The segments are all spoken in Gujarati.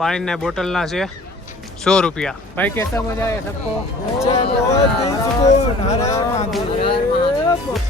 पानी ना बोतल ना से 100 रुपया। भाई कैसा मजा आया सबको?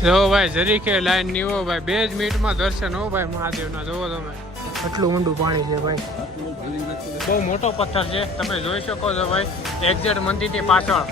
जो भाई जरी के लाइन नहीं हो भाई 2 मिनिट में दर्शन हो भाई महादेव ना। जो તમે આટલું ઊંડું પાણી છે ભાઈ, બહુ મોટો પથ્થર છે, તમે જોઈ શકો છો ભાઈ એક્ઝેક્ટ મંદિરની પાછળ।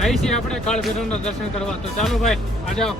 જઈ છીએ આપણે કાળ ભૈરવના દર્શન કરવા, તો ચાલો ભાઈ આ જાઓ।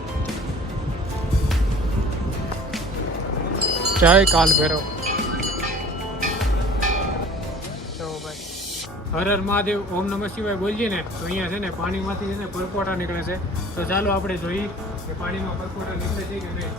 જય કાલ ભૈરવ। તો ભાઈ હર હર મહાદેવ ઓમ નમઃ શિવાય બોલીએ ને તો અહીંયા છે ને પાણીમાંથી છે ને પરપોટા નીકળે છે। તો ચાલો આપણે જોઈએ કે પાણીમાં પરપોટા નીકળે છે કે નહીં।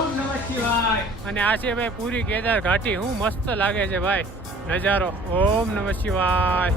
ઓમ નમઃ શિવાય। અને આ છે ભાઈ પૂરી કેદાર ઘાટી, હું મસ્ત લાગે છે ભાઈ નજારો। ઓમ નમઃ શિવાય।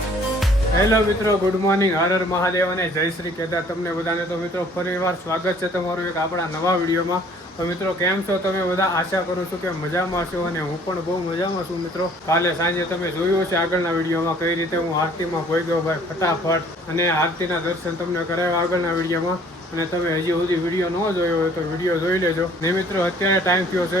હેલો મિત્રો, ગુડ મોર્નિંગ, હર હર મહાદેવ અને જય શ્રી કેદાર તમને બધાને। તો મિત્રો ફરીવાર સ્વાગત છે તમારું એક આપણા નવા વિડીયોમાં। તો મિત્રો કેમ છો તમે બધા? આશા કરું છું કે મજામાં છો અને હું પણ બહુ મજામાં છું મિત્રો। કાલે સાંજે તમે જોયું છે આગળના વિડીયોમાં કઈ રીતે હું આરતીમાં પોઈ ગયો ભાઈ ફટાફટ, અને આરતીના દર્શન તમને કરાવ્યા આગળના વિડીયોમાં। અને તમે હજી સુધી વિડીયો ન જોયો હોય તો વિડીયો જોઈ લેજો ને મિત્રો। અત્યારે ટાઈમ થયો છે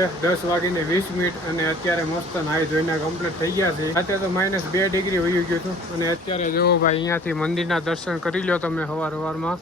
10:20 અને અત્યારે મસ્ત નાહી ધોઈને કમ્પ્લીટ થઈ ગયા છે। અત્યારે તો -2 ડિગ્રી વહી ગયું હતું। અને અત્યારે જો ભાઈ અહીંયાથી મંદિરના દર્શન કરી લો તમે સવારમાં।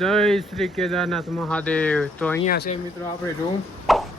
જય શ્રી કેદારનાથ મહાદેવ। તો અહીંયા છે મિત્રો આપણે રૂમ,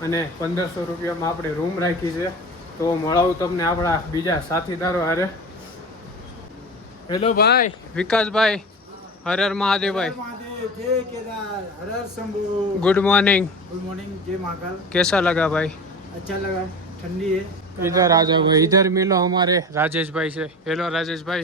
અને 1500 રૂપિયામાં આપણે રૂમ રાખી છે। તો મળાવું તમને આપણા બીજા સાથીદારો હારે। હેલો ભાઈ વિકાસભાઈ, હર હર મહાદેવ ભાઈ। जय केदार, हर हर Shambhu. Good morning. Good morning, जय महाकाल। कैसा लगा भाई? अच्छा लगा, ठंडी है। इधर आ जाओ भाई, इधर मिलो हमारे राजेश भाई से। हेलो राजेश भाई।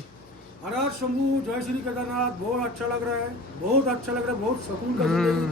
हर हर शंभू, जय श्री केदारनाथ। बहुत अच्छा लग रहा है, बहुत अच्छा लग रहा है, बहुत सुकून का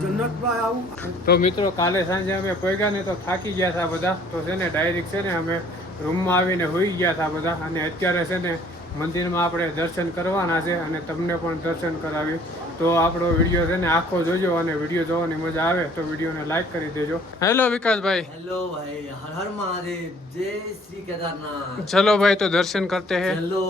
जन्नत में आया हूँ। तो મિત્રો કાલે સાંજે અમે પોગ્યા ને તો થાકી ગયા હતા બધા। તો છે ને ડાયરેક્ટ છે ને અમે રૂમમાં આવીને હોઈ ગયા હતા બધા। અને અત્યારે છે ને મંદિરમાં આપણે દર્શન કરવાના છે અને તમને પણ દર્શન કરાવી। તો આપણો વિડીયો છે ને આખો જોજો, અને વિડીયો જોવાની મજા આવે તો વિડીયોને લાઈક કરી દેજો। હેલો વિકાસભાઈ। हेलो भाई, हर हर महादेव, जय श्री केदारनाथ। चलो भाई तो दर्शन करते हैं। चलो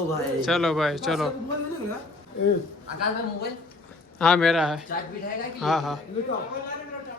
भाई। चलो भाई चलो। आकाश में मोबाइल हाँ मेरा है। चार्ज बिठाएगा कि हाँ हाँ।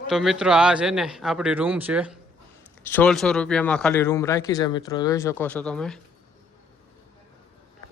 તો મિત્રો આ છે ને આપણી રૂમ છે, 1600 રૂપિયામાં ખાલી રૂમ રાખી છે મિત્રો, જોઈ શકો છો તમે।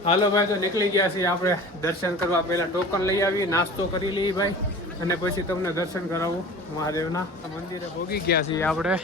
હાલો ભાઈ તો નીકળી ગયા છીએ આપણે દર્શન કરવા। પહેલા ટોકન લઈ આવી, નાસ્તો કરી લઈએ ભાઈ, અને પછી તમને દર્શન કરાવું મહાદેવના મંદિરે પહોંચી ગયા છીએ આપણે।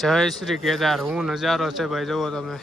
જય શ્રી કેદાર, હું નજારો છે ભાઈ જુઓ તમે,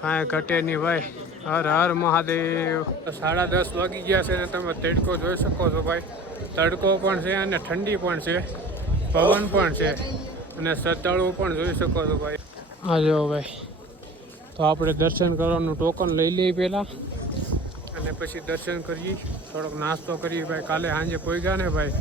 કાંઈ ઘટે નહીં ભાઈ। હર હર મહાદેવ। 10:30 વાગી ગયા છે ને તમે તડકો જોઈ શકો છો ભાઈ। તડકો પણ છે અને ઠંડી પણ છે, પવન પણ છે, અને સતાળું પણ જોઈ શકો છો ભાઈ। આ જો ભાઈ, તો આપણે દર્શન કરવાનું ટોકન લઈ લઈએ પહેલાં, અને પછી દર્શન કરીએ, થોડોક નાસ્તો કરીએ ભાઈ। કાલે સાંજે પોગ્યા ને ભાઈ,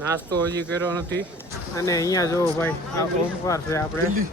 નાસ્તો હજી કર્યો નથી। અને અહીંયા જુઓ ભાઈ, આ ઓમકાર છે આપણે,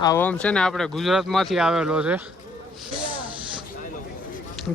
આ ઓમ છે ને આપણે ગુજરાતમાંથી આવેલો છે,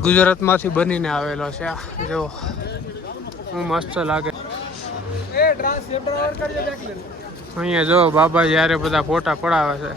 ગુજરાતમાંથી બનીને આવેલો છે। આ જો હું મસ્ત લાગે। અહીંયા જો બાબા જ્યારે બધા ફોટા પડાવે છે।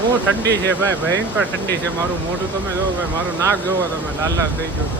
હું ઠંડી છે ભાઈ, ભયંકર ઠંડી છે। મારું મોઢું તમે જોવો ભાઈ, મારું નાક જોવો તમે, લાલ લાલ થઈ ગયું।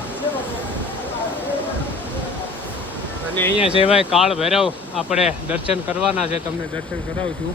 અને અહીંયા છે ભાઈ કાળ ભૈરવ, આપણે દર્શન કરવાના છે, તમને દર્શન કરાવું છું,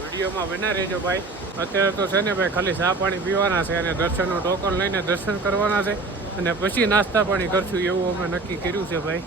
વિડીયોમાં બના રહેજો ભાઈ। અત્યારે તો છે ને ભાઈ ખાલી ચા પાણી પીવાના છે, અને દર્શનનું ટોકન લઈને દર્શન કરવાના છે, અને પછી નાસ્તા પાણી કરશું એવું અમે નક્કી કર્યું છે ભાઈ।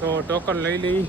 તો ટોકન લઈ લઈ।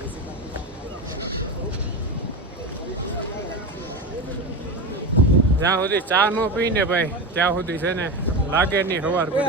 જ્યાં સુધી ચા ન પીને ભાઈ ત્યાં સુધી છે ને લાગે નહીં સવાર પછી।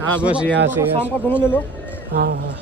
હા બસ યા છે। હા હા।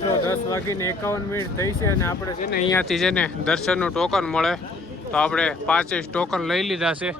તો 10:51 થઈ છે, અને આપણે છે ને અહીંયાથી છે ને દર્શનનું ટોકન મળે। તો આપણે 5 ટોકન લઈ લીધા છે,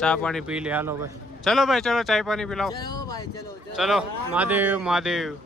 ચા પાણી પી લે। હાલો ભાઈ, ચલો ભાઈ ચલો, ચાય પાણી પીલાવો। चलो भाई, चलो ચલો મહાદેવ મહાદેવ।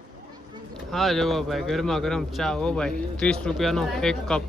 હા જુઓ ભાઈ, ગરમા ગરમ ચા હો ભાઈ, 30 રૂપિયાનો એક કપ.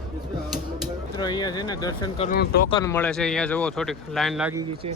મિત્રો અહીંયા છે ને દર્શન કરવાનું ટોકન મળે છે. અહીંયા જુઓ થોડીક લાઈન લાગી ગઈ છે.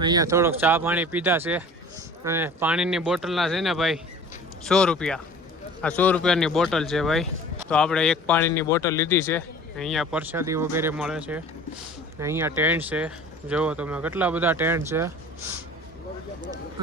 અહીંયા થોડોક ચા પાણી પીધા છે અને પાણીની બોટલના છે ને ભાઈ 100 રૂપિયા. આ 100 રૂપિયાની બોટલ છે ભાઈ. તો આપણે એક પાણીની બોટલ લીધી છે. અહીંયા પ્રસાદી વગેરે મળે છે. અહીંયા ટેન્ટ છે, જુઓ તમે કેટલા બધા ટેન્ટ છે.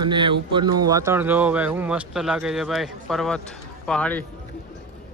અને ઉપરનું વાતાવરણ જોવો ભાઈ, શું મસ્ત લાગે છે ભાઈ, પર્વત પહાડી.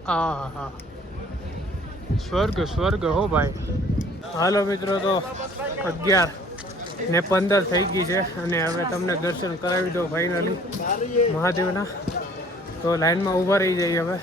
હા હા, સ્વર્ગ સ્વર્ગ હો ભાઈ. હાલો મિત્રો, તો 11:15 થઈ ગઈ છે અને હવે તમને દર્શન કરાવી દો ફાઇનલી મહાદેવના. તો લાઈનમાં ઊભા રહી જઈએ હવે.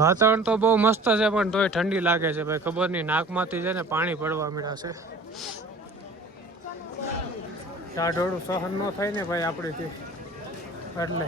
વાતાવરણ તો બહુ મસ્ત છે પણ તોય ઠંડી લાગે છે ભાઈ. ખબર નહીં, નાકમાંથી છે ને પાણી પડવા મળ્યા છે. ટાઢોળું સહન ન થાય ને ભાઈ આપણીથી, એટલે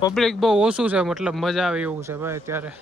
પબ્લિક બહુ ઓછું છે, મતલબ મજા આવે એવું છે ભાઈ અત્યારે.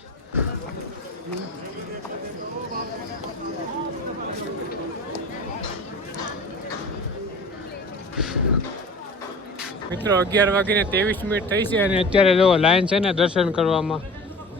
મિત્રો 11:23 થઈ છે અને અત્યારે જુઓ લાઈન છે ને દર્શન કરવામાં,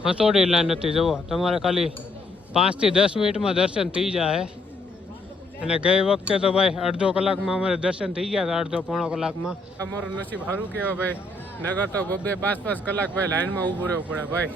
હંસોડી લાઈન હતી. જુઓ તમારે ખાલી 5 થી 10 મિનિટમાં દર્શન થઈ જાય. અને ગઈ વખતે તો ભાઈ અડધો કલાકમાં અમારે દર્શન થઈ ગયા હતા, અડધો પોણો કલાકમાં. અમારું નસીબ સારું કહેવાય ભાઈ, નગર તો 2-5 કલાક ભાઈ લાઈનમાં ઊભું રહેવું પડે ભાઈ.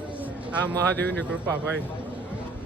આ મહાદેવની કૃપા ભાઈ.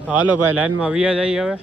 હાલો ભાઈ, લાઈનમાં વ્યા જઈએ હવે,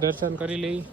દર્શન કરી લઈએ.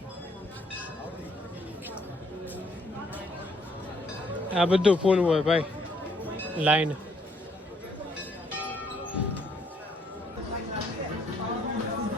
આ બધું ફૂલ હોય ભાઈ લાઈન.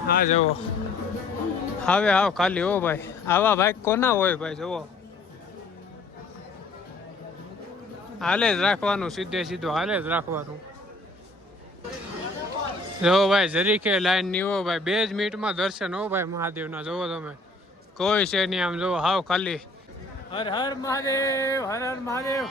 હા જુઓ, હવે આવ ખાલી હો ભાઈ. આવા ભાઈ કોના હોય ભાઈ, જુઓ હાલે જ રાખવાનું, સીધે સીધું હાલે જ રાખવાનું. જુઓ ભાઈ, જરીકે લાઈન નહીં હો ભાઈ, 2 જ મિનિટમાં દર્શન હો ભાઈ મહાદેવના. જુઓ તમે, કોઈ છે નહીં આમ. જુઓ હાવ ખાલી. હર હર મહાદેવ, હર હર મહાદેવ.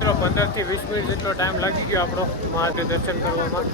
મિત્રો 15 થી 20 મિનિટ જેટલો ટાઈમ લાગી ગયો આપણો મહાદેવ દર્શન કરવામાં.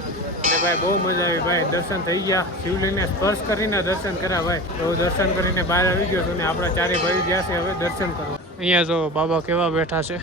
અને ભાઈ બહુ મજા આવી ભાઈ, દર્શન થઈ ગયા. શિવલિંગને સ્પર્શ કરીને દર્શન કર્યા ભાઈ. તો દર્શન કરીને બહાર આવી ગયો છું ને આપણા ચારે ભાઈ ગયા છે હવે દર્શન કરવા. અહીંયા જો બાબા કેવા બેઠા છે,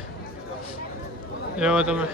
જોવો તમે.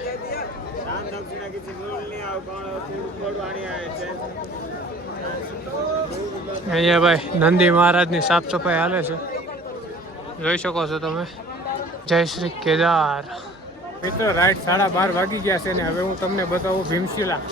અહીંયા ભાઈ નંદી મહારાજની સાફ સફાઈ હાલે છે, જોઈ શકો છો તમે. જય શ્રી કેદાર. મિત્રો રાઈટ 12:30 વાગી ગયા છે ને હવે હું તમને બતાવું ભીમશિલા,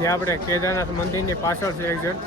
જે આપણે કેદારનાથ મંદિરની પાછળ છે એક્ઝેક્ટ.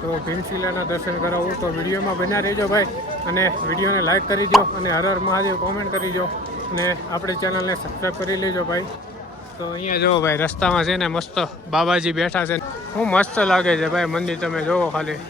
તો ભીમશિલાના દર્શન કરાવું. તો વિડીયોમાં બન્યા રહેજો ભાઈ, અને વિડીયોને લાઈક કરી દો અને હર હર મહાદેવ કોમેન્ટ કરી દો અને આપણી ચેનલને સબસ્ક્રાઈબ કરી લેજો ભાઈ. તો અહીંયા જુઓ ભાઈ, રસ્તામાં છે ને મસ્ત બાબાજી બેઠા છે. શું મસ્ત લાગે છે ભાઈ મંદિર, તમે જુઓ ખાલી.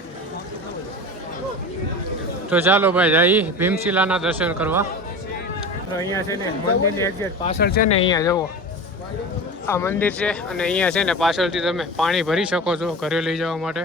તો ચાલો ભાઈ જઈએ ભીમશિલાના દર્શન કરવા. તો અહીંયા છે ને મંદિરની એક્ઝેક્ટ પાછળ છે ને, અહીંયા જુઓ આ મંદિર છે અને અહીંયા છે ને પાછળથી તમે પાણી ભરી શકો છો ઘરે લઈ જવા માટે.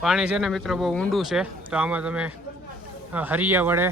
પાણી છે ને મિત્રો બહુ ઊંડું છે, તો આમાં તમે હરિયા વડે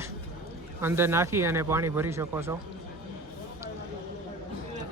અંદર નાખી અને પાણી ભરી શકો છો.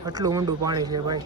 આટલું ઊંડું પાણી છે ભાઈ.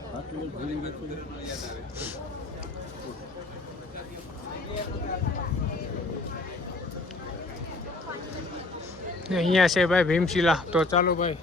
અહીંયા છે ભાઈ ભીમશિલા. તો ચાલો ભાઈ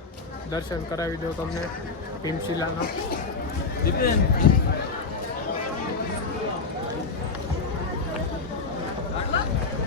દર્શન કરાવી દો તમને ભીમશિલાના.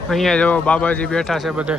અહીંયા જો બાબાજી બેઠા છે બધે.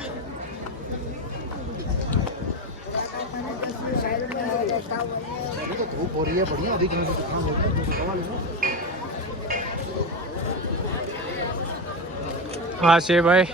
હા છે ભાઈ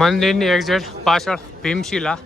મંદિરની એક્ઝેક્ટ પાછળ ભીમશિલા.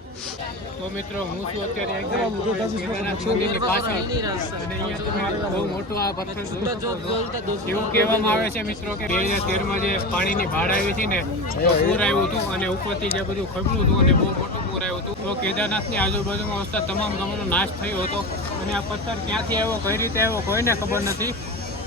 તો મિત્રો હું છું અત્યારે મંદિરની પાછળ, અને અહીંયા બહુ મોટું આ પથ્થર એવું કહેવામાં આવે છે મિત્રો કે 2013માં જે પાણીની બાઢ આવી હતી ને, તો પૂર આવ્યું હતું અને ઉપરથી જે બધું ખબરું હતું અને બહુ મોટું પૂર આવ્યું હતું. તો કેદારનાથની આજુબાજુમાં વસતા તમામ ગામોનો નાશ થયો હતો. અને આ પથ્થર ક્યાંથી આવ્યો, કઈ રીતે આવ્યો, કોઈને ખબર નથી.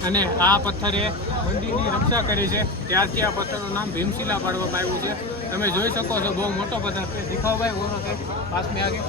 અને આ પથ્થરે મંદિરની રક્ષા કરી છે, ત્યારથી આ પથ્થરનું નામ ભીમશિલા પાડવામાં આવ્યું છે. તમે જોઈ શકો છો બહુ મોટો પથ્થર છે. દિખાવ ભાઈ બોલો કે પાસ મેં આગે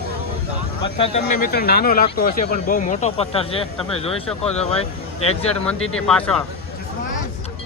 પથ્થર તમને મિત્ર નાનો લાગતો હશે પણ બહુ મોટો પથ્થર છે. તમે જોઈ શકો છો ભાઈ એક્ઝેક્ટ મંદિરની પાછળ.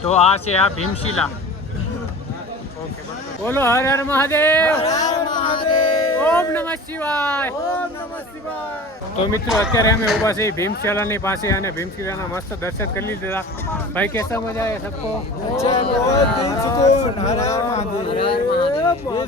તો આ છે આ ભીમશિલા. બોલો હર હર મહાદેવ, ઓમ નમઃ શિવાય. તો મિત્રો અત્યારે અમે ઉભા છીએ ભીમશિલાની પાસે અને ભીમશિલાના મસ્ત દર્શન કરી લીધા. ભાઈ કેસા મજા આવે સબકો?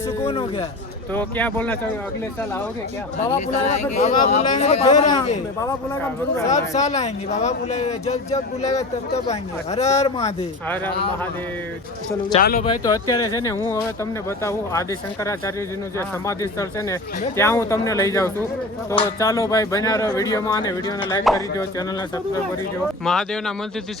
सुकून हो गया। तो क्या बोलना चाहिए, अगले साल आओगे क्या? बाबा बुलाएगा बाबा बुलाएंगे फिर आएंगे। बाबा बुलाएगा हम जरूर सब साल आएंगे, बाबा बुलाएगा, जब जब बुलाएगा तब तब आएंगे। हर हर महादेव। હર હર મહાદેવ. ચાલો ભાઈ, તો અત્યારે છે ને હું હવે તમને બતાવું આદિ શંકરાચાર્યજીનું જે સમાધિ સ્થળ છે ને ત્યાં હું તમને લઈ જાઉં છું. તો ચાલો ભાઈ બન્યા રહો વિડીયોમાં અને વિડીયોને લાઈક કરી દો, ચેનલને સબસ્ક્રાઈબ કરી દો. મહાદેવના મંદિરથી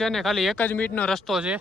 છે ને ખાલી 1 જ મિનિટનો રસ્તો છે.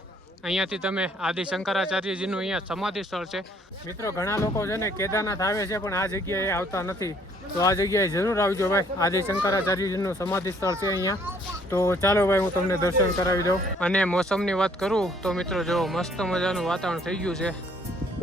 અહીંયાથી તમે આદિ શંકરાચાર્યજીનું અહીંયા સમાધિ સ્થળ છે. મિત્રો ઘણા લોકો છે ને કેદારનાથ આવે છે પણ આ જગ્યાએ આવતા નથી. તો આ જગ્યાએ જરૂર આવજો ભાઈ, આદિ શંકરાચાર્યજીનું સમાધિ સ્થળ છે અહીંયા. તો ચાલો ભાઈ હું તમને દર્શન કરાવી દઉં. અને મોસમની વાત કરું તો મિત્રો જો મસ્ત મજાનું વાતાવરણ થઈ ગયું છે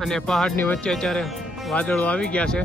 અને પહાડની વચ્ચે અત્યારે વાદળો આવી ગયા છે.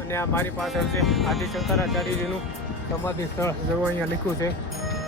અને આ મારી પાછળ છે આદિ શંકરાચાર્યજીનું સમાધિ સ્થળ. જો અહીંયા લખ્યું છે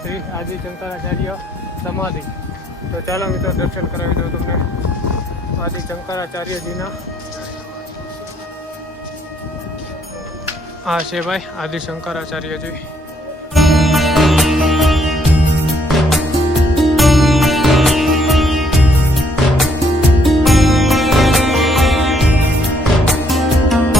શ્રી આદિ શંકરાચાર્ય સમાધિ. તો ચાલો મિત્રો દર્શન કરાવી દઉં તમને આદિ શંકરાચાર્યજીના. આ છે ભાઈ આદિ શંકરાચાર્યજી.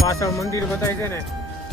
પાછળ મંદિર બતાય છે ને,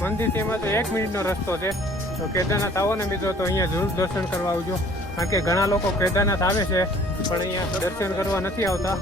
મંદિર તેમાં તો 1 મિનિટનો રસ્તો છે. તો કેદારનાથ આવો ને મિત્રો તો અહીંયા જરૂર દર્શન કરવા આવજો, કારણ કે ઘણા લોકો કેદારનાથ આવે છે પણ અહીંયા દર્શન કરવા નથી આવતા.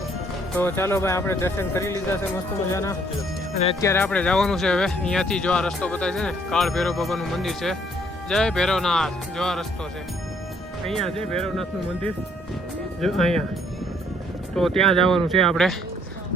તો ચાલો ભાઈ આપણે દર્શન કરી લીધા છે મસ્ત મજાના. અને અત્યારે આપણે જવાનું છે હવે અહીંયાથી. જો આ રસ્તો બતાવે છે ને, કાળ ભૈરવ બાબાનું મંદિર છે. જય ભૈરવનાથ. જો આ રસ્તો છે, અહીંયા છે ભૈરવનાથનું મંદિર, જો અહીંયા. તો ત્યાં જવાનું છે આપણે.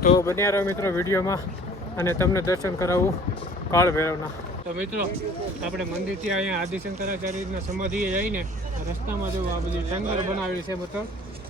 તો બન્યા રહો મિત્રો વિડીયોમાં અને તમને દર્શન કરાવું કાળ ભૈરવના. તો મિત્રો આપણે મંદિરથી અહીંયા આદિ શંકરાચાર્યના સમાધિએ જઈને રસ્તામાં જો આ બધી ટંગર બનાવેલી છે, મતલબ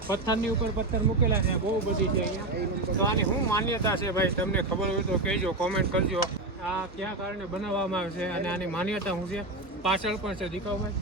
પથ્થરની ઉપર પથ્થર મૂકેલા છે, બહુ બધી છે અહીંયા. તો આની શું માન્યતા છે ભાઈ, તમને ખબર હોય તો કહેજો, કોમેન્ટ કરજો. આ ક્યાં કારણે બનાવવામાં આવે છે અને આની માન્યતા શું છે. પાછળ પણ છે, દીખાવ ભાઈ,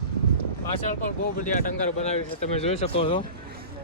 પાછળ પણ બહુ બધી આ ટંગર બનાવી છે, તમે જોઈ શકો છો.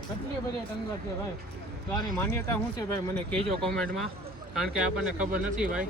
કેટલી બધી ટંગર છે ભાઈ. તો આની માન્યતા શું છે ભાઈ મને કહેજો કોમેન્ટમાં, કારણ કે આપણને ખબર નથી ભાઈ.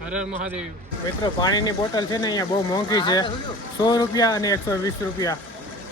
હર હર મહાદેવ. મિત્રો પાણીની બોટલ છે ને અહીંયા બહુ મોંઘી છે, 100 રૂપિયા અને 120 રૂપિયા.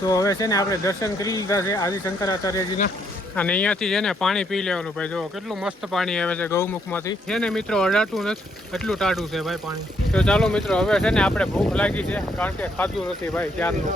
તો હવે છે ને આપણે દર્શન કરી લીધા છે આદિ શંકરાચાર્યજીના. અને અહીંયાથી છે ને પાણી પી લેવાનું ભાઈ. જો કેટલું મસ્ત પાણી આવે છે ગૌમુખમાંથી. છે ને મિત્રો અડાતું નથી, એટલું ટાઢું છે ભાઈ પાણી. તો ચાલો મિત્રો હવે છે ને આપણે ભૂખ લાગી છે, કારણ કે ખાધું નથી ભાઈ ત્યારનું.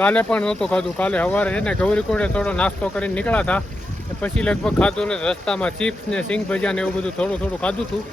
કાલે પણ નહોતું ખાધું. કાલે સવારે છે ને ગૌરીકુંડે થોડો નાસ્તો કરીને નીકળ્યા હતા, પછી લગભગ ખાધું ને રસ્તામાં ચિપ્સ ને સિંગ ભજીયા ને એવું બધું થોડું ખાધું હતું.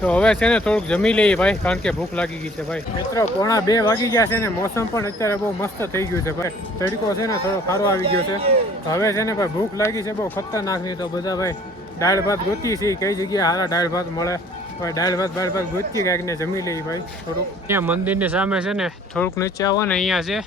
તો હવે છે ને થોડુંક જમી લઈએ ભાઈ, કારણ કે ભૂખ લાગી ગઈ છે ભાઈ. મિત્રો 1:45 વાગી ગયા છે ને મોસમ પણ અત્યારે બહુ મસ્ત થઈ ગયું છે ભાઈ. તડકો છે ને થોડો સારો આવી ગયો છે. તો હવે છે ને ભાઈ ભૂખ લાગી છે બહુ ખતરનાકની. તો બધા ભાઈ દાળ ભાત ગોતી છે, કઈ જગ્યાએ સારા દાળ ભાત મળે ભાઈ. દાળ ભાત ગોતી કાંઈક ને જમી લઈએ ભાઈ થોડુંક. અહીંયા મંદિરની સામે છે ને થોડુંક નીચે આવો ને, અહીંયા છે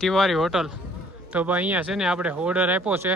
તિવારી હોટલ. તો ભાઈ અહીંયા છે ને આપણે ઓર્ડર આપ્યો છે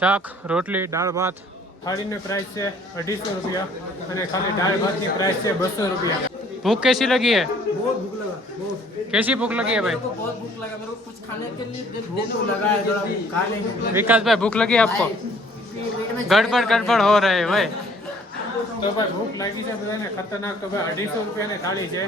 શાક, રોટલી, દાળ ભાત. થાળીની પ્રાઇસ છે 250 રૂપિયા અને ખાલી દાળ ભાતની પ્રાઇસ છે 200 રૂપિયા. भूख कैसी लगी है? बहुत भूख लगा, बहुत कैसी भूख लगी है भाई? बहुत भूख लगा मेरे को, कुछ खाने के लिए भूख तो लगा है, जरा खा लेंगे। विकास भाई भूख लगी है आपको? गड़बड़ हो रहा है भाई. તો ભાઈ ભૂખ લાગી છે બધાને ખતરનાક. તો ભાઈ 250 રૂપિયાની થાળી છે,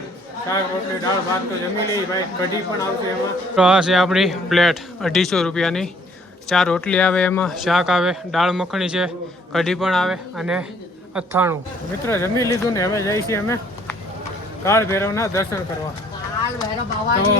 શાક, રોટલી, દાળ ભાત તો જમી લઈ ભાઈ. કઢી પણ આવશે એમાં. તો આ છે આપણી પ્લેટ 250 રૂપિયાની. 4 રોટલી આવે, એમાં શાક આવે, દાળ મખણી છે, કઢી પણ આવે અને અથાણું. મિત્રો જમી લીધું ને હવે જઈએ છીએ અમે કાળ ભૈરવના દર્શન કરવા. તો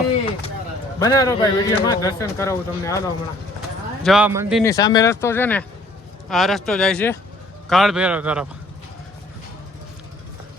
બનાવો ભાઈ વિડીયોમાં દર્શન કરાવું તમને. હાલો હમણાં જો આ મંદિરની સામે રસ્તો છે ને, આ રસ્તો જાય છે કાળ ભૈરવ તરફ.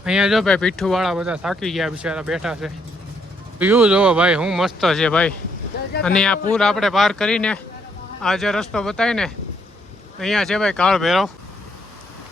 અહીંયા જો ભાઈ પીઠુવાળા બધા થાકી ગયા બિચારા બેઠા છે. વ્યૂ જોવો ભાઈ હું મસ્ત છે ભાઈ. અને આ પૂર આપણે પાર કરીને આ જે રસ્તો બતાવીને અહીંયા છે ભાઈ કાળ ભૈરવ.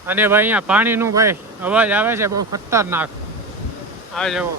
અને ભાઈ અહીંયા પાણીનું ભાઈ અવાજ આવે છે બહુ ખતરનાક. આ જવો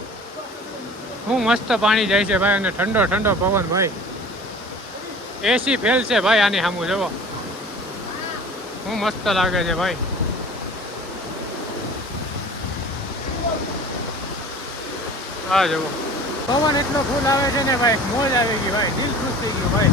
હું મસ્ત પાણી જાય છે ભાઈ, અને ઠંડો ઠંડો પવન ભાઈ. એસી ફેલ છે ભાઈ આની સામું જુઓ, હું મસ્ત લાગે છે ભાઈ. હા જુઓ પવન એટલો ફૂલ આવે છે ને ભાઈ, મોજ આવી ગઈ ભાઈ, દિલ ખુશ થઈ ગયું ભાઈ.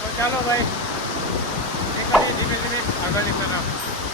તો ચાલો ભાઈ નીકળીએ ધીમે ધીમે આગળની તરફ.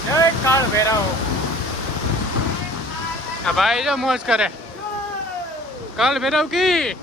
જય કાળ ભૈરવ. આ ભાઈ જો મોજ કરે, કાળ ભૈરવ કી.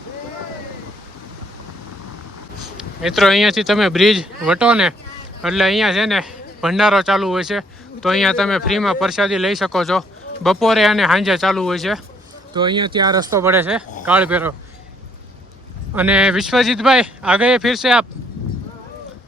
મિત્રો અહીંયાથી તમે બ્રિજ વટો ને એટલે અહીંયા છે ને ભંડારો ચાલુ હોય છે, તો અહીંયા તમે ફ્રીમાં પ્રસાદી લઈ શકો છો. બપોરે અને સાંજે ચાલુ હોય છે, તો અહીંયાથી આ રસ્તો પડે છે કાળ ભૈરવ. અને વિશ્વજીતભાઈ આ ગયે ફિર સે આપ.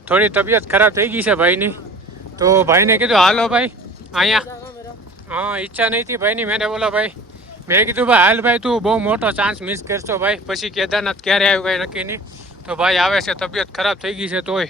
થોડી તબિયત ખરાબ થઈ ગઈ છે ભાઈની, તો ભાઈને કીધું હાલો ભાઈ અહીંયા. હા ઈચ્છા નહીં હતી ભાઈની, મેં બોલા ભાઈ, મેં કીધું ભાઈ હાલ ભાઈ, તું બહુ મોટો ચાન્સ મિસ કરશો ભાઈ, પછી કેદારનાથ ક્યારે આવ્યું કાંઈ નક્કી નહીં. તો ભાઈ આવે છે, તબિયત ખરાબ થઈ ગઈ છે તોય.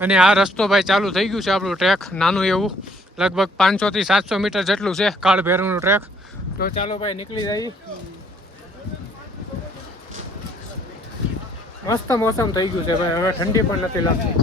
અને આ રસ્તો ભાઈ ચાલુ થઈ ગયું છે આપણું ટ્રેક, નાનું એવું, લગભગ 500 થી 700 મીટર જેટલું છે કાળ ભૈરવનું ટ્રેક. તો ચાલો ભાઈ નીકળી જઈએ. મસ્ત મોસમ થઈ ગયું છે ભાઈ, હવે ઠંડી પણ નથી લાગતી.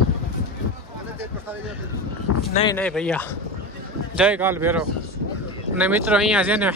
નહીં નહીં ભૈયા, જય કાળ ભૈરવ. અને મિત્રો અહીંયા છે ને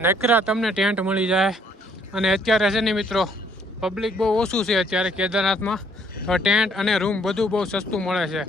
નકરા તમને ટેન્ટ મળી જાય. અને અત્યારે છે ને મિત્રો પબ્લિક બહુ ઓછું છે અત્યારે કેદારનાથમાં, તો ટેન્ટ અને રૂમ બધું બહુ સસ્તું મળે છે.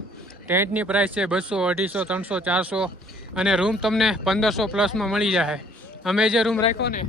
ટેન્ટની પ્રાઇસ છે 200, 250, 300, 400, અને રૂમ તમને 1500 પ્લસમાં મળી જાય. અમે જે રૂમ રાખ્યો ને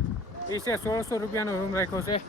એ છે 1600 રૂપિયાનો રૂમ રાખ્યો છે.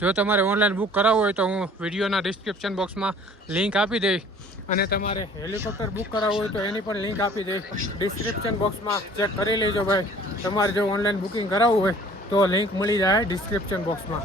જો તમારે ઓનલાઈન બુક કરાવવું હોય તો હું વિડીયોના ડિસ્ક્રિપ્શન બોક્સમાં લિંક આપી દઈશ. અને તમારે હેલિકોપ્ટર બુક કરાવવું હોય તો એની પણ લિંક આપી દઈશ ડિસ્ક્રિપ્શન બોક્સમાં. ચેક કરી લેજો ભાઈ, તમારે જો ઓનલાઈન બુકિંગ કરાવવું હોય તો લિંક મળી જાય ડિસ્ક્રિપ્શન બોક્સમાં.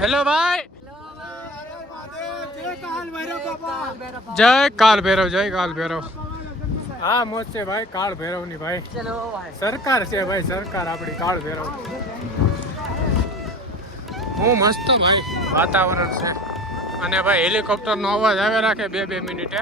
હેલો ભાઈ, જય કાળ ભૈરવ, જય કાળ ભૈરવ. હા મોજ છે ભાઈ કાળ ભૈરવની ભાઈ, સરકાર છે ભાઈ, સરકાર આપણી કાળ ભૈરવ. હું મસ્ત ભાઈ વાતાવરણ છે. અને ભાઈ હેલિકોપ્ટરનો અવાજ આવે રાખે 2-2 મિનિટે.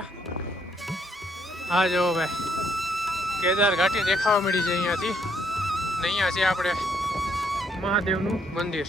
હા જો ભાઈ કેદાર ઘાટી દેખાવા મળી છે અહીંયાથી. ને અહીંયા છે આપણે મહાદેવનું મંદિર.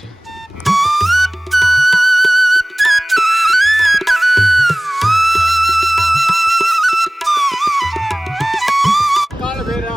કાળ ભૈરવ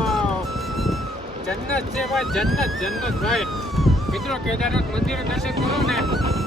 જન્નત છે ભાઈ, જન્નત જન્નત ભાઈ. મિત્રો કેદારનાથ મંદિરે દર્શન કરો ને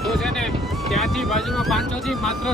તો છે ને ત્યાંથી બાજુમાં 500 થી માત્ર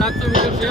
700 મીટર છે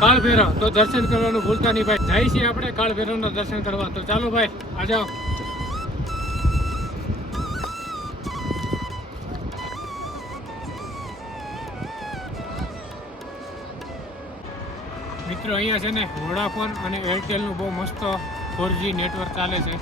કાળ ભૈરવ. તો દર્શન કરવાનું ભૂલતા નહીં ભાઈ. જાય છીએ આપણે કાળ ભૈરવના દર્શન કરવા. તો ચાલો ભાઈ આ જાઓ. મિત્રો અહીંયા છે ને વોડાફોન અને એરટેલનું બહુ મસ્ત 4G નેટવર્ક ચાલે છે.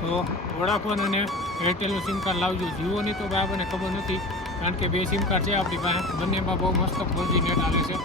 તો વોડાફોન અને એરટેલનું સિમ કાર્ડ લાવજો. જીઓની તો ભાઈ આપણને ખબર નથી, કારણ કે 2 સિમ કાર્ડ છે આપણી પાસે, બંનેમાં બહુ મસ્ત 4G નેટ આવે છે.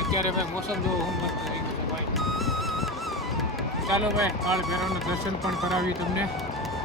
અત્યારે ભાઈ મોસમ જો હું મસ્ત થઈ ગયું છે ભાઈ. ચાલો ભાઈ કાળ ભૈરવના દર્શન પણ કરાવી તમને.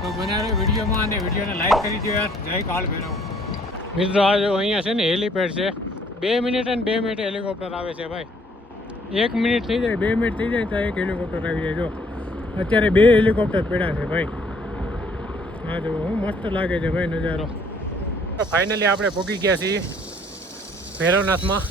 તો બનાવ્યો વિડીયોમાં, અને વિડીયોને લાઈક કરી દો યાર. જય કાળ ભૈરવ. મિત્રો આ જો અહીંયા છે ને હેલીપેડ છે. 2 મિનિટ અને 2 મિનિટ હેલિકોપ્ટર આવે છે ભાઈ. 1 મિનિટ થઈ જાય, 2 મિનિટ થઈ જાય તો એક હેલિકોપ્ટર આવી જાય. જો અત્યારે 2 હેલિકોપ્ટર પડ્યા છે ભાઈ. હા જો હું મસ્ત લાગે છે ભાઈ નજારો. ફાઇનલી આપણે પહોંચી ગયા છીએ ભૈરવનાથમાં.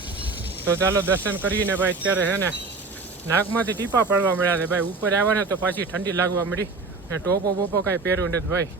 તો ચાલો દર્શન કરીને ભાઈ. અત્યારે છે ને નાકમાંથી ટીપા પડવા મળ્યા છે ભાઈ. ઉપર આવ્યા ને તો પાછી ઠંડી લાગવા મળી, અને ટોપો બોપો કાંઈ પહેર્યું નથી ભાઈ.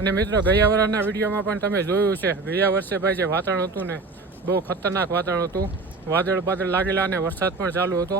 અને મિત્રો ગયા વર્ષના વિડીયોમાં પણ તમે જોયું છે, ગયા વર્ષે ભાઈ જે વાતાવરણ હતું ને બહુ ખતરનાક વાતાવરણ હતું. વાદળ બાદળ લાગેલા અને વરસાદ પણ ચાલુ હતો.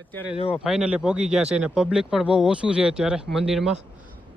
અત્યારે જો ફાઇનલી પહોંચી ગયા છે, અને પબ્લિક પણ બહુ ઓછું છે અત્યારે મંદિરમાં.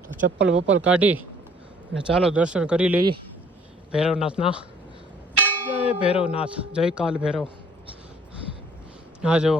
તો ચપ્પલ બપ્પલ કાઢી અને ચાલો દર્શન કરી લઈએ ભૈરવનાથના. જય ભૈરવનાથ, જય કાલ ભૈરવ. હા જો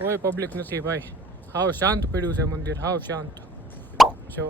કોઈ પબ્લિક નથી ભાઈ, હાવ શાંત પડ્યું છે મંદિર, હાવ શાંત. જો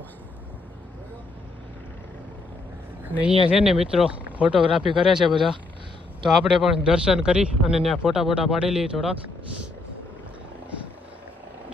અને અહીંયા છે ને મિત્રો ફોટોગ્રાફી કરે છે બધા. તો આપણે પણ દર્શન કરી અને ત્યાં ફોટા બોટા પાડી લઈએ થોડાક.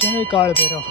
જય કાળ ભૈરવ.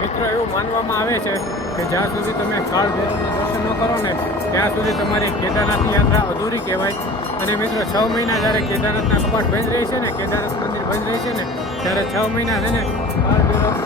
મિત્રો એવું માનવામાં આવે છે કે જ્યાં સુધી તમે કાળ ભૈરવના દર્શન ન કરો ને ત્યાં સુધી તમારી કેદારનાથની યાત્રા અધૂરી કહેવાય. અને મિત્રો 6 મહિના જ્યારે કેદારનાથના કપાટ બંધ રહે છે ને, કેદારનાથ મંદિર બંધ રહે છે ને, ત્યારે 6 મહિના છે ને કાળ ભૈરવ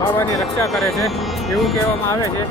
બાબાની રક્ષા કરે છે એવું કહેવામાં આવે છે.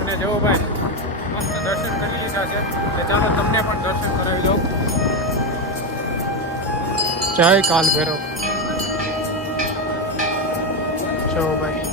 અને જુઓ ભાઈ મસ્ત દર્શન કરી લીધા છે. તો ચાલો તમને પણ દર્શન કરાવી દઉં. જય કાલ ભૈરવ. જુઓ ભાઈ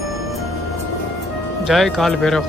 જય કાલ ભૈરવ.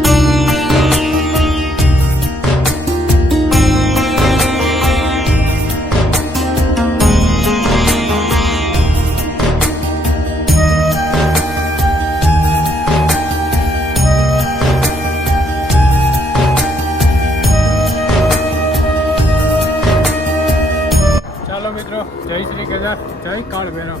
ચાલો મિત્રો જય શ્રી કેદાર જય કાળ ભૈરવ.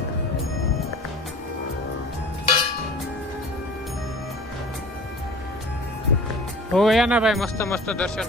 હો ગયા ના ભાઈ મસ્ત મસ્ત દર્શન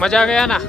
મજા ગયા ના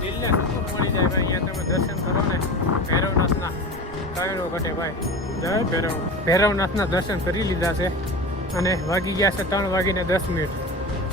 દિલને સુકૂન મળી જાય ભાઈ. અહીંયા તમે દર્શન કરો ને ભૈરવનાથના કઈ નો ઘટે ભાઈ. જય ભૈરવ. ભૈરવનાથના દર્શન કરી લીધા છે અને વાગી ગયા છે 3:10.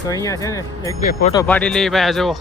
તો અહીંયા છે ને એક બે ફોટો પાડી લઈ ભાઈ. આ જુઓ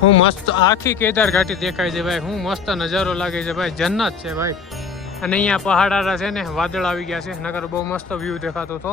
હું મસ્ત આખી કેદાર ઘાટી દેખાય છે ભાઈ. હું મસ્ત નજારો લાગે છે ભાઈ. જન્નત છે ભાઈ. અને અહીંયા પહાડારા છે ને વાદળ આવી ગયા છે. નગર બહુ મસ્ત વ્યૂ દેખાતો હતો.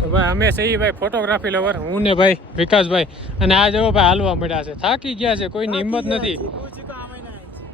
તો ભાઈ અમે સહી ભાઈ ફોટોગ્રાફી લવર હું ને ભાઈ વિકાસભાઈ. અને આ જવો ભાઈ હાલવા મળ્યા છે. થાકી ગયા છે. કોઈની હિંમત નથી.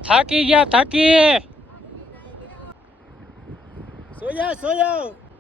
થાકી ગયા થાકી.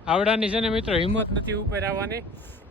આવડાની છે ને મિત્રો હિંમત નથી ઉપર આવવાની.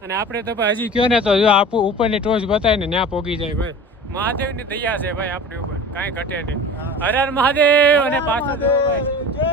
અને આપણે તો ભાઈ હજી કયો ને તો જો આપું ઉપરની ટોચ બતાવીને ત્યાં પોગી જાય ભાઈ. મહાદેવની દયા છે ભાઈ આપણી ઉપર. કાંઈ ઘટે નહીં. હર હર મહાદેવ. અને પાછું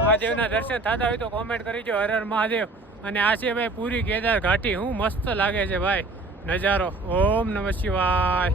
મહાદેવના દર્શન થતા હોય તો કોમેન્ટ કરીજો હર હર મહાદેવ. અને આ છે ભાઈ પૂરી કેદાર ઘાટી. હું મસ્ત લાગે છે ભાઈ નજારો. ઓમ નમઃ શિવાય.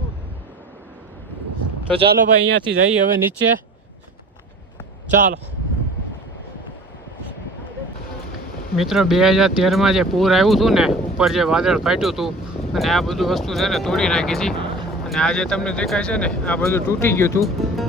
તો ચાલો ભાઈ અહીંયાથી જઈએ હવે નીચે. ચાલો મિત્રો 2013માં જે પૂર આવ્યું હતું ને ઉપર જે વાદળ ફાટ્યું હતું અને આ બધું વસ્તુ છે ને તોડી નાખી હતી. અને આજે તમને દેખાય છે ને આ બધું તૂટી ગયું હતું.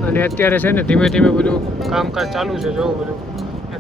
અને અત્યારે છે ને ધીમે ધીમે બધું કામકાજ ચાલુ છે. જોવું બધું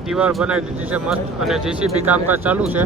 દીવાલ બનાવી દીધી છે મસ્ત. અને જેસીબી કામકાજ ચાલુ છે.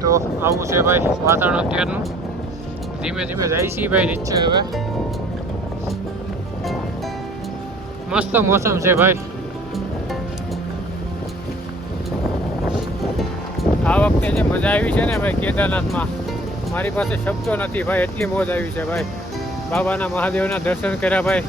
તો આવું છે ભાઈ વાતાવરણ અત્યારનું. ધીમે ધીમે જાય છે ભાઈ નીચે. હવે મસ્ત મોસમ છે ભાઈ. આ વખતે જે મજા આવી છે ને ભાઈ કેદારનાથમાં મારી પાસે શબ્દો નથી ભાઈ. એટલી મોજ આવી છે ભાઈ. બાબાના મહાદેવના દર્શન કર્યા ભાઈ.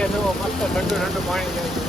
એ જુઓ મસ્ત ઠંડુ ઠંડુ પાણી જાય છે.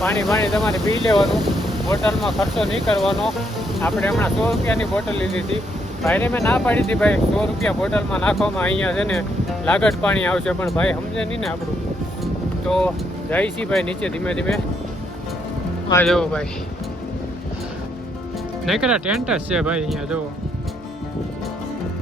પાણી તમારે પી લેવાનું. બોટલમાં ખર્ચો નહીં કરવાનો. આપણે હમણાં 100 રૂપિયાની બોટલ લીધી હતી. ભાઈને મેં ના પાડી હતી ભાઈ 100 રૂપિયા બોટલમાં નાખવામાં. અહીંયા છે ને લાગટ પાણી આવશે પણ ભાઈ સમજે નહીં ને આપણું. તો જાય છે ભાઈ નીચે ધીમે ધીમે. આ જુઓ ભાઈ નહીં કરા ટેન્ટ જ છે ભાઈ. અહીંયા જુઓ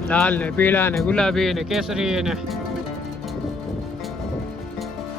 લાલ ને પીળા ને ગુલાબી ને કેસરી ને.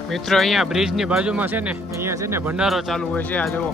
મિત્રો અહીંયા બ્રિજની બાજુમાં છે ને અહીંયા છે ને ભંડારો ચાલુ હોય છે. આ જુઓ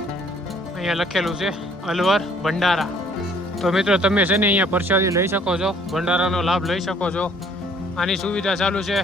અહીંયા લખેલું છે અલવર ભંડારા. તો મિત્રો તમે છે ને અહીંયા પ્રસાદી લઈ શકો છો. ભંડારાનો લાભ લઈ શકો છો. આની સુવિધા ચાલુ છે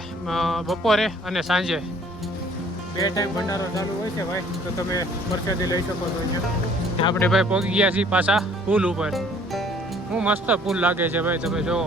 બપોરે અને સાંજે 2 ટાઈમ ભંડારો ચાલુ હોય છે ભાઈ. તો તમે પ્રસાદી લઈ શકો છો અહીંયા. આપણે ભાઈ પહોંચી ગયા છીએ પાછા પુલ ઉપર. હું મસ્ત પુલ લાગે છે ભાઈ. તમે જુઓ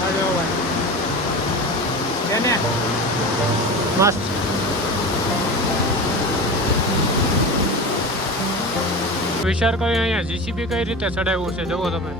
ભાઈ છે ને મસ્ત. વિચાર કર્યો અહીંયા જીસીબી કઈ રીતે ચડાવ્યું છે. જુઓ તમે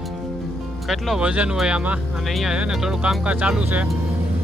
કેટલો વજન હોય આમાં. અને અહીંયા છે ને થોડું કામકાજ ચાલુ છે.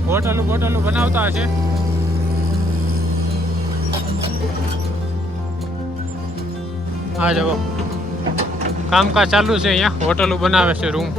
બોટલું બનાવતા હશે. હા જુઓ કામકાજ ચાલુ છે. અહીંયા હોટલો બનાવે છે રૂમ.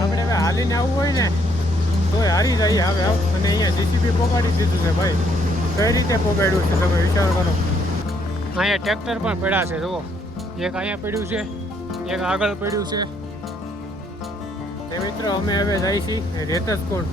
આપણે હવે હાલીને આવવું હોય ને તો હારી જઈએ હવે આવ. અને અહીંયા જીસીબી પોગાડી દીધું છે ભાઈ. કઈ રીતે પોગાડ્યું છે તમે વિચાર કરો. અહીંયા ટ્રેક્ટર પણ પડ્યા છે. જુઓ એક અહીંયા પડ્યું છે એક આગળ પડ્યું છે. તે મિત્રો અમે હવે જઈએ છીએ રેતસકુંડ.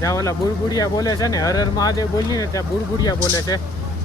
જ્યાં ઓલા બુડબુડિયા બોલે છે ને હર હર મહાદેવ બોલીને ત્યાં બુડબુડિયા બોલે છે.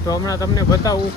તો હમણાં તમને બતાવું.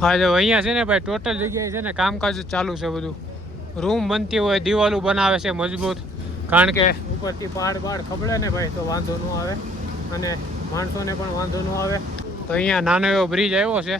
હા જો અહીંયા છે ને ભાઈ ટોટલ જગ્યાએ છે ને કામકાજ ચાલુ છે બધું. રૂમ બનતી હોય દિવાલો બનાવે છે મજબૂત. કારણ કે ઉપરથી પહાડ ખબડે ને ભાઈ તો વાંધો ન આવે. અને માણસોને પણ વાંધો ન આવે. તો અહીંયા નાનો એવો બ્રિજ આવ્યો છે.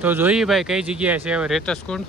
તો જોઈએ ભાઈ કઈ જગ્યાએ છે હવે રેતસકુંડ.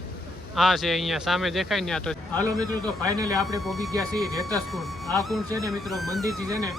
આ છે અહીંયા સામે દેખાય ને આ તો હાલો મિત્રો તો ફાઇનલી આપણે પહોંચી ગયા છીએ રેતસ કુંડ. આ કુંડ છે ને મિત્રો મંદિરથી છે ને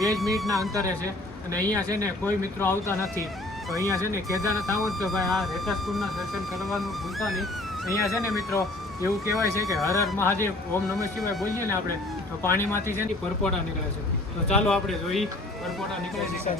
2 જ મિનિટના અંતરે છે અને અહીંયા છે ને કોઈ મિત્રો આવતા નથી. તો અહીંયા છે ને કેદારનાથ આવો ને તો ભાઈ આ રેતસ કુંડના દર્શન કરવાનું ભૂલતા નહીં. અહીંયા છે ને મિત્રો એવું કહેવાય છે કે હર હર મહાદેવ ઓમ નમઃ શિવાય બોલીએ ને આપણે તો પાણીમાંથી છે ને પરપોટા નીકળે છે. તો ચાલો આપણે જોઈ પરપોટા નીકળે છે.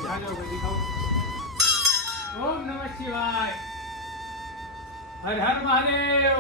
ઓમ નમઃ શિવાય, હર હર મહાદેવ.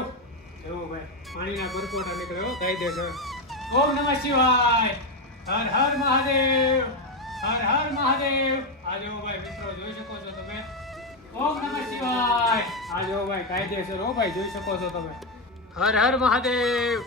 એવો ભાઈ પાણીના પરપોટા નીકળે હો કાયદેસર. ઓમ નમઃ શિવાય, હર હર મહાદેવ, હર હર મહાદેવ. આ જેવો ભાઈ મિત્રો જોઈ શકો છો તમે. ઓમ નમઃ શિવાય. આ જેવો ભાઈ કાયદેસર હો ભાઈ જોઈ શકો છો તમે. હર હર મહાદેવ.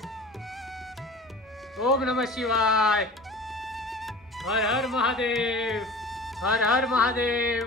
ઓમ નમઃ શિવાય, હર હર મહાદેવ, હર હર મહાદેવ.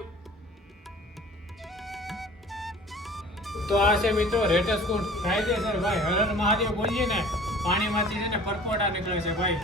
તો આ છે મિત્રો રેતસ કુંડ. કાયદેસર ભાઈ હર હર મહાદેવ બોલીએ ને પાણીમાંથી છે ને પરપોટા નીકળે છે ભાઈ.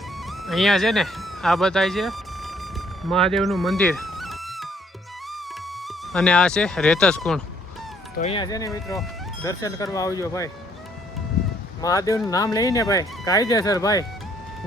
અહીંયા છે ને આ બતાય છે મહાદેવનું મંદિર અને આ છે રેતસ કુંડ. તો અહીંયા છે ને મિત્રો દર્શન કરવા આવજો ભાઈ. મહાદેવનું નામ લઈને ભાઈ કાયદેસર ભાઈ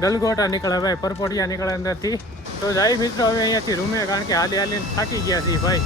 ગલગોટા નીકળે ભાઈ, પરપોટિયા નીકળે અંદરથી. તો જાય મિત્રો હવે અહીંયાથી રૂમે, કારણ કે હાલી હાલીને થાકી ગયા છીએ ભાઈ.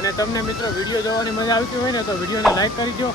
અને તમને મિત્રો વિડીયો જોવાની મજા આવતી હોય ને તો વિડીયોને લાઈક કરી દો,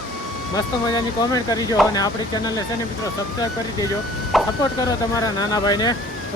મસ્ત મજાની કોમેન્ટ કરી દો અને આપણી ચેનલને છે ને મિત્રો સબસ્ક્રાઈબ કરી દેજો. સપોર્ટ કરો તમારા નાના ભાઈને.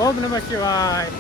ઓમ નમઃ શિવાય.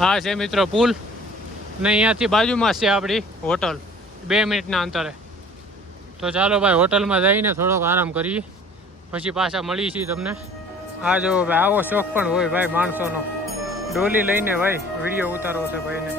હા છે મિત્રો પુલ ને અહીંયાથી બાજુમાં છે આપણી હોટલ 2 મિનિટના અંતરે. તો ચાલો ભાઈ હોટલમાં જઈને થોડોક આરામ કરીએ પછી પાછા મળીએ છીએ તમને. આ જો ભાઈ આવો શોખ પણ હોય ભાઈ માણસોનો, ડોલી લઈને ભાઈ વિડીયો ઉતારવો છે ભાઈને.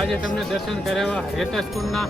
આજે તમને દર્શન કરાવ્યા રેતસ કુંડના,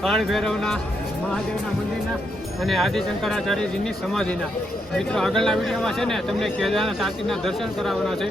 કાળ ભૈરવના, મહાદેવના મંદિરના અને આદિશંકરાચાર્યજીની સમાધિના. મિત્રો આગળના વિડીયોમાં છે ને તમને કેદારનાથ આરતીના દર્શન કરાવવાના છે.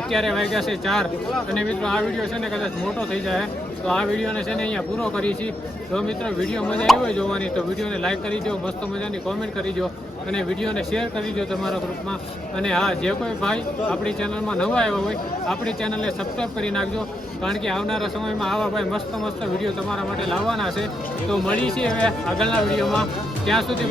અત્યારે વાગ્યા છે 4 અને મિત્રો આ વિડીયો છે ને કદાચ મોટો થઈ જાય તો આ વિડીયોને છે ને અહીંયા પૂરો કરી છીએ. જો મિત્રો વિડીયો મજા આવી હોય જોવાની તો વિડીયોને લાઈક કરી દો, મસ્ત મજાની કોમેન્ટ કરી દો અને વિડીયોને શેર કરી દો તમારા ગ્રુપમાં. અને હા, જે કોઈ ભાઈ આપણી ચેનલમાં નવા આવ્યા હોય આપણી ચેનલને સબસ્ક્રાઈબ કરી નાખજો, કારણ કે આવનારા સમયમાં આવા ભાઈ મસ્ત મસ્ત વિડીયો તમારા માટે લાવવાના છે. તો મળી છીએ હવે આગળના વિડીયોમાં. ત્યાં સુધી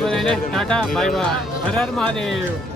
બધાને ટાટા બાય બાય. હર હર મહાદેવ.